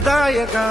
सुखदायका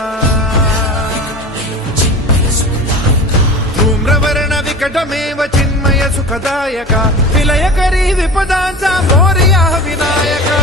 धूम्रवर्ण विकटमेव चिन्मय सुखदायका विलयकरी विपदांचा मोरया विनायका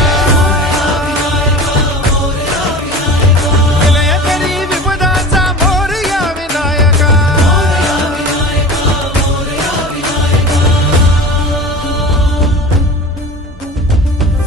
विलयकरी विपदांचा मोरया विनायका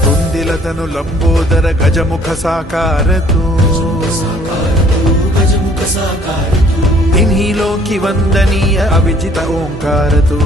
कुंदिलतनु लंबोदर गजमुख साकार तू तिन्ही लोकी वंदनीय अविजित ओंकार तू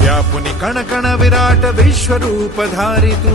व्यापुनि कण कण विराट विश्वरूप धारी तू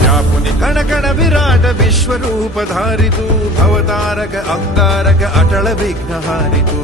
व्यापुनि कण कण विराट विश्वरूप धारी तू भवतारक अंगारक अटल विघ्नहारी तू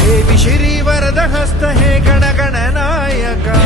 हे श्री वरद हस्त हे गण गण नायका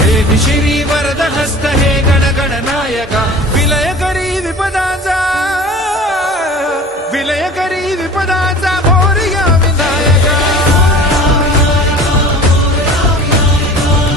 हे श्री वरद हस्त हे गण गण नायका विलयकरी विपदाचा मोरया विनायका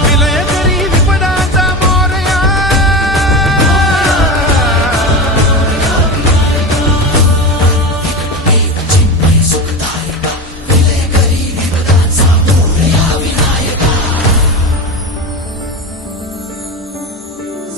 विलयकरी विपदाचा मोरया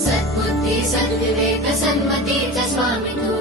सद्बुद्धी सद्विवेक सन्मतीचा स्वामी तू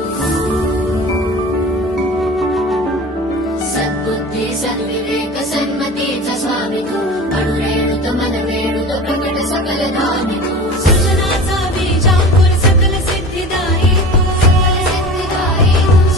सद्बुद्धी सद्विवेक सन्मतीचा स्वामी तू अणुरेणुत मनवेणुत प्रकट सकल धामी तू सृजनाचा बीजांकुर सकल सिद्धिदायी तू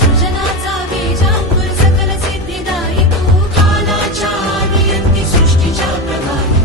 सृजनाचा बीजांकुर सकल सिद्धिदायी तू कालाच्या नियंती सृष्टीच्या प्रभावी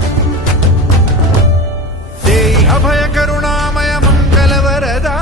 देई अभय करुणामय मंगल वरदायका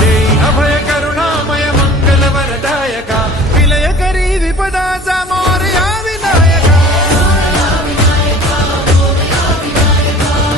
देई अभय करुणामय मंगल वरदायका विलयकरी विपदाचा मोरया विनायका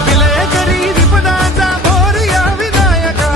विलयकरी विपदाचा मोरया विनायका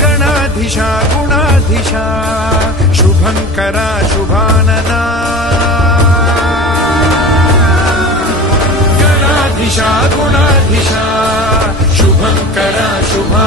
गणाधीशा गुणाधीशा शुभंकरा शुभानना गणाधीशा गुणाधीशा शुभंकरा शुभा